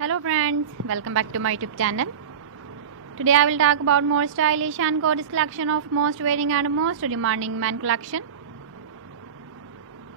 Hello friends, welcome back to my YouTube channel. Today I will talk about more stylish and gorgeous collection of most wearing and most demanding men collection.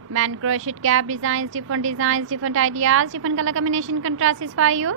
Men crochet cap designs, different ideas, different color combination contrasts for you.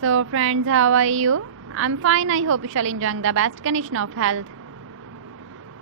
So friends, how are you? I'm fine. I hope you shall enjoying the best condition of health.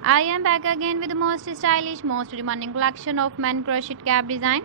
I am back again with the most stylish, most demanding collection of men crochet cap design.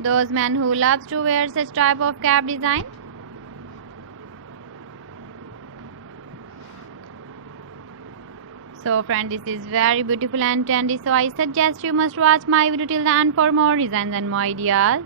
Those men who loves to wear such type of cap design. So friend, this is very beautiful and trendy, so I suggest you must watch my video till the end for more designs and more ideas.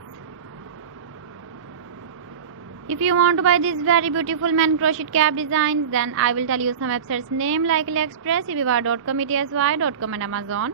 If you want to buy these very beautiful men crochet cap designs, then I will tell you some websites name like AliExpress, eBay.com, etsy.com and Amazon.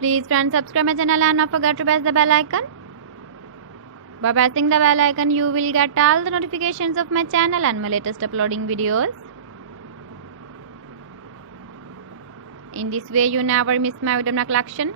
Please friends, subscribe my channel and not forget to press the bell icon. By pressing the bell icon, you will get all the notifications of my channel and my latest uploading videos. In this way, you never miss my video collection.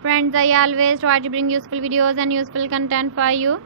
Friends, I always try to bring useful videos and useful content for you.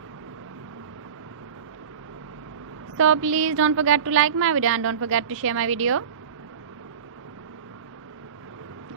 So please don't forget to like my video and don't forget to share my video.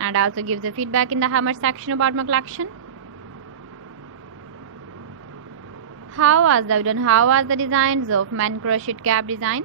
And also give the feedback in the comment section about my collection. How was the video and how was the designs of men crochet cap design?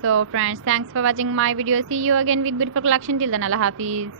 So friends, thanks for watching my video. See you again with beautiful collection. Till then, Allah Hafiz.